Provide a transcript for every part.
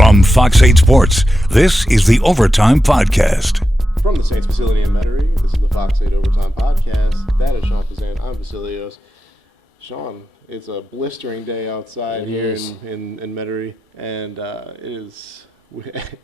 From Fox 8 Sports, this is the Overtime Podcast. From the Saints facility in Metairie, this is the Fox 8 Overtime Podcast. That is Sean Fazan. I'm Vasilios. Sean, it's a blistering day outside here in Metairie, and it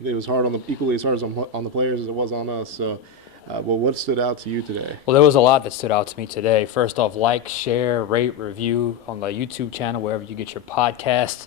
was hard equally as hard as on the players as it was on us. So, what stood out to you today? Well, there was a lot that stood out to me today. First off, like, share, rate, review on the YouTube channel, wherever you get your podcasts.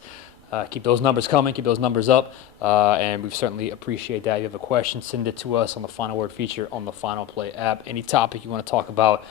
Keep those numbers coming, keep those numbers up, and we certainly appreciate that. If you have a question, send it to us on the Final Word feature on the Final Play app. Any topic you want to talk about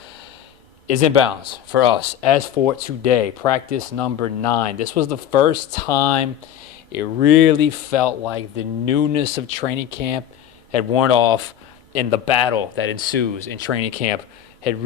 is in bounds for us. As for today, practice number 9. This was the first time it really felt like the newness of training camp had worn off, and the battle that ensues in training camp had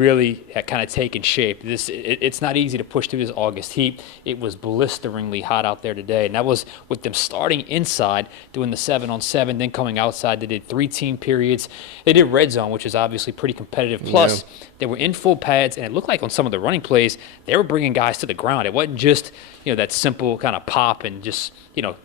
kind of taken shape. It's not easy to push through this August heat. It was blisteringly hot out there today, and that was with them starting inside, doing the 7-on-7, then coming outside. They did 3-team periods. They did red zone, which is obviously pretty competitive. Plus, they were in full pads, and it looked like on some of the running plays, they were bringing guys to the ground. It wasn't just that simple kind of pop and just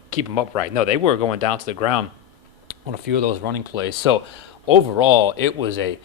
keep them upright. No, they were going down to the ground on a few of those running plays. So overall, it was a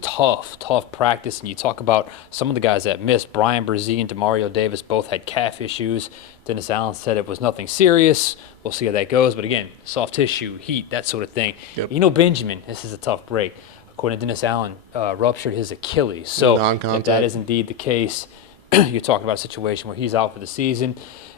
tough practice, and you talk about some of the guys that missed. Brian Brzee and Demario Davis both had calf issues. Dennis Allen said it was nothing serious. We'll see how that goes. But again, soft tissue, heat, that sort of thing. Yep. Benjamin, this is a tough break. According to Dennis Allen, ruptured his Achilles. So if that is indeed the case, you're talking about a situation where he's out for the season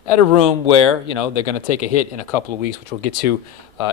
at a room where, they're going to take a hit in a couple of weeks, which we'll get to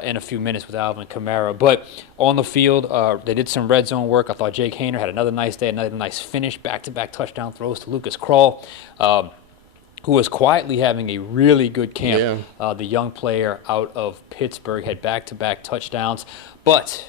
in a few minutes with Alvin Kamara. But on the field, they did some red zone work. I thought Jake Haener had another nice day, another nice finish, back-to-back touchdown throws to Lucas Krull, who was quietly having a really good camp. Yeah. The young player out of Pittsburgh had back-to-back touchdowns. But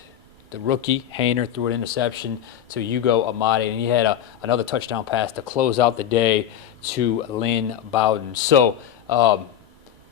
the rookie, Haener, threw an interception to Hugo Amadi, and he had another touchdown pass to close out the day to Lynn Bowden. So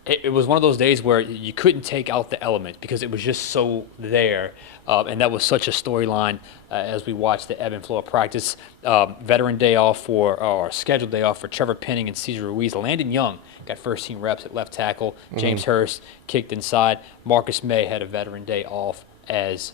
it was one of those days where you couldn't take out the element because it was just so there. And that was such a storyline as we watched the ebb and flow of practice. Veteran day off or scheduled day off for Trevor Penning and Cesar Ruiz. Landon Young got first-team reps at left tackle. James Hurst kicked inside. Marcus May had a veteran day off as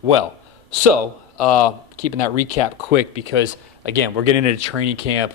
well. So keeping that recap quick because, again, we're getting into training camp.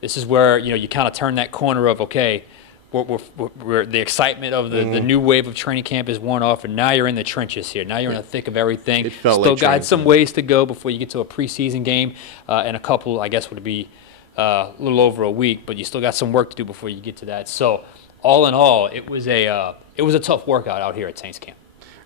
This is where, you kind of turn that corner of, okay, we're the excitement of the new wave of training camp is worn off, and now you're in the trenches here. Now you're in the thick of everything. It felt Still like got some ways to go before you get to a preseason game, and a couple, I guess, would be a little over a week, but you still got some work to do before you get to that. So all in all, it was a tough workout out here at Saints camp.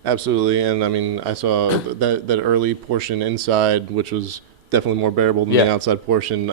Absolutely, and I mean, I saw that early portion inside, which was definitely more bearable than the outside portion.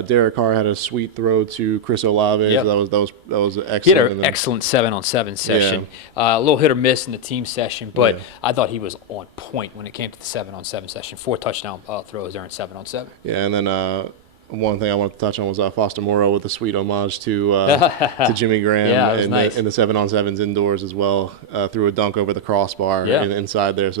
Derek Carr had a sweet throw to Chris Olave. Yep. So that was excellent. He had an excellent 7-on-7 session. Yeah. A little hit or miss in the team session, but I thought he was on point when it came to the 7-on-7 session. 4 touchdown throws there in 7-on-7. Yeah, and then one thing I wanted to touch on was Foster Moreau with a sweet homage to Jimmy Graham in the 7-on-7s indoors as well. Threw a dunk over the crossbar inside there, so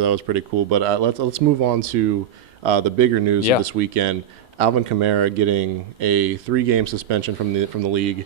that was pretty cool. But let's move on to the bigger news of this weekend. Alvin Kamara getting a 3-game suspension from the league,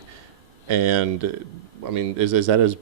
and I mean, is that as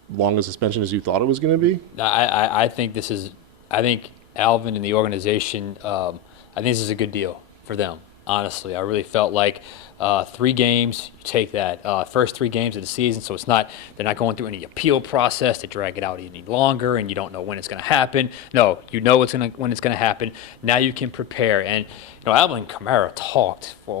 long a suspension as you thought it was going to be? I think Alvin and the organization. I think this is a good deal for them. Honestly, I really felt like 3 games, you take that first 3 games of the season, so they're not going through any appeal process to drag it out any longer, and you don't know when it's going to happen. No, you know when it's going to happen. Now you can prepare. And Alvin Kamara talked for a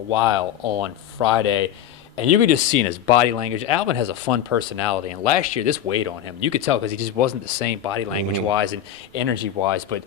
while on Friday, and you could just see in his body language, Alvin has a fun personality, and last year this weighed on him. You could tell because he just wasn't the same body language-wise and energy-wise, but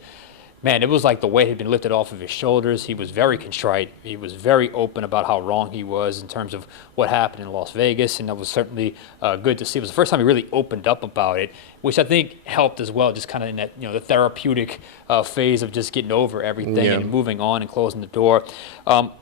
man, it was like the weight had been lifted off of his shoulders. He was very contrite. He was very open about how wrong he was in terms of what happened in Las Vegas, and that was certainly good to see. It was the first time he really opened up about it, which I think helped as well, just kind of in that the therapeutic phase of just getting over everything and moving on and closing the door.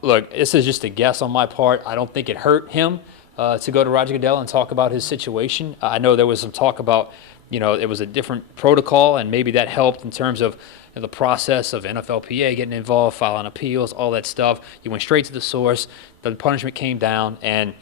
Look, this is just a guess on my part. I don't think it hurt him to go to Roger Goodell and talk about his situation. I know there was some talk about it was a different protocol, and maybe that helped in terms of the process of NFLPA getting involved, filing appeals, all that stuff. You went straight to the source. The punishment came down, and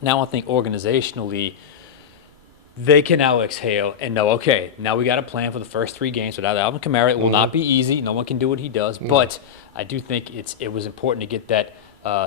now I think organizationally they can now exhale and know, okay, now we got a plan for the first 3 games without Alvin Kamara. It will not be easy. No one can do what he does. But I do think it was important to get that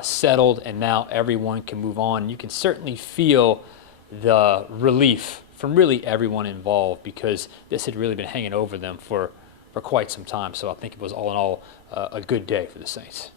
settled, and now everyone can move on. You can certainly feel the relief from really everyone involved, because this had really been hanging over them for quite some time. So I think it was all in all a good day for the Saints.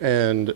And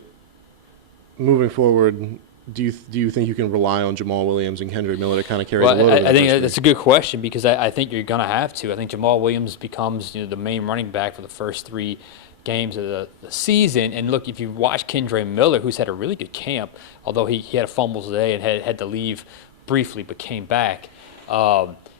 moving forward, do you think you can rely on Jamal Williams and Kendrick Miller to kind of carry the load? I think that's a good question, because I think you're going to have to. I think Jamal Williams becomes the main running back for the first 3 games of the season. And look, if you watch Kendrick Miller, who's had a really good camp, although he had a fumble today and had to leave briefly but came back,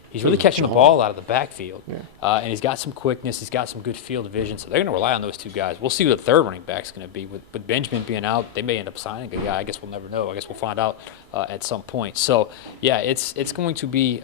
he's really catching the ball out of the backfield. And he's got some quickness. He's got some good field vision. So they're going to rely on those 2 guys. We'll see who the third running back's going to be. With Benjamin being out, they may end up signing a guy. I guess we'll never know. I guess we'll find out at some point. So, yeah, it's going to be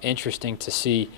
interesting to see.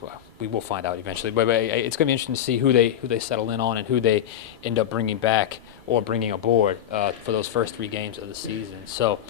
Well, we will find out eventually. But it's going to be interesting to see who they settle in on and who they end up bringing back or bringing aboard for those first 3 games of the season. So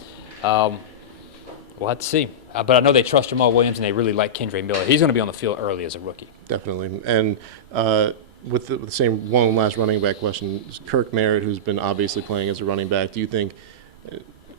we'll have to see. But I know they trust Jamal Williams, and they really like Kendrick Miller. He's going to be on the field early as a rookie. Definitely. And with the same one last running back question, Kirk Merritt, who's been obviously playing as a running back, do you think,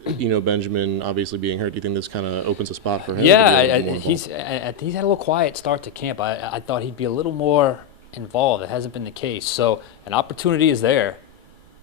Benjamin obviously being hurt, do you think this kind of opens a spot for him? Yeah, he's had a little quiet start to camp. I thought he'd be a little more involved. It hasn't been the case. So an opportunity is there.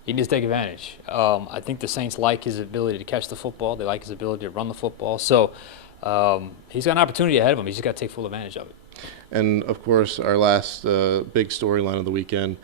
He needs to take advantage. I think the Saints like his ability to catch the football. They like his ability to run the football. So he's got an opportunity ahead of him. He's just got to take full advantage of it. And, of course, our last big storyline of the weekend,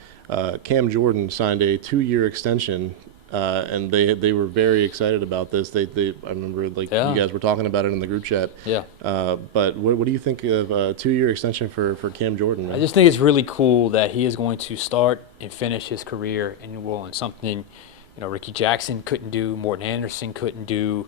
Cam Jordan signed a 2-year extension, and they were very excited about this. I remember, you guys were talking about it in the group chat. Yeah. But what do you think of a 2-year extension for Cam Jordan? Man? I just think it's really cool that he is going to start and finish his career in New Orleans, something Ricky Jackson couldn't do, Morton Anderson couldn't do.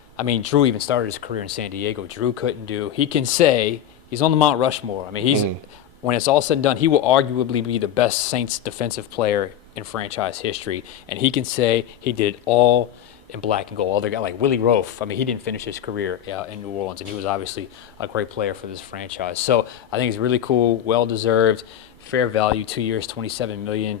I mean, Drew even started his career in San Diego. Drew couldn't do. He can say he's on the Mount Rushmore. I mean, when it's all said and done, he will arguably be the best Saints defensive player in franchise history. And he can say he did all in black and gold. Other guy like Willie Roaf, I mean, he didn't finish his career in New Orleans, and he was obviously a great player for this franchise. So I think it's really cool, well-deserved, fair value, 2 years, $27 million,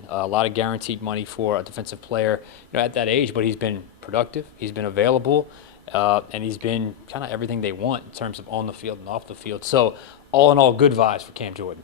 a lot of guaranteed money for a defensive player at that age. But he's been productive. He's been available. And he's been kind of everything they want in terms of on the field and off the field. So, all in all, good vibes for Cam Jordan.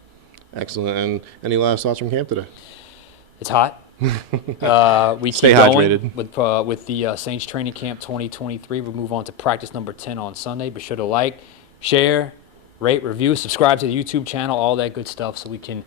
Excellent. And any last thoughts from camp today? It's hot. We Stay keep hydrated. Going with the Saints Training Camp 2023. We'll move on to practice number 10 on Sunday. Be sure to like, share, rate, review, subscribe to the YouTube channel, all that good stuff, so we can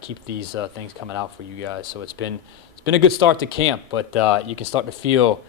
keep these things coming out for you guys. So it's been a good start to camp, but you can start to feel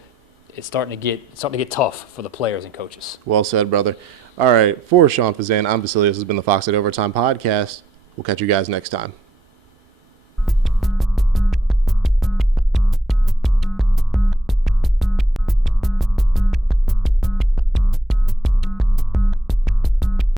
it's starting to get tough for the players and coaches. Well said, brother. All right, for Sean Fazan, I'm Vasilios. This has been the Fox at Overtime podcast. We'll catch you guys next time.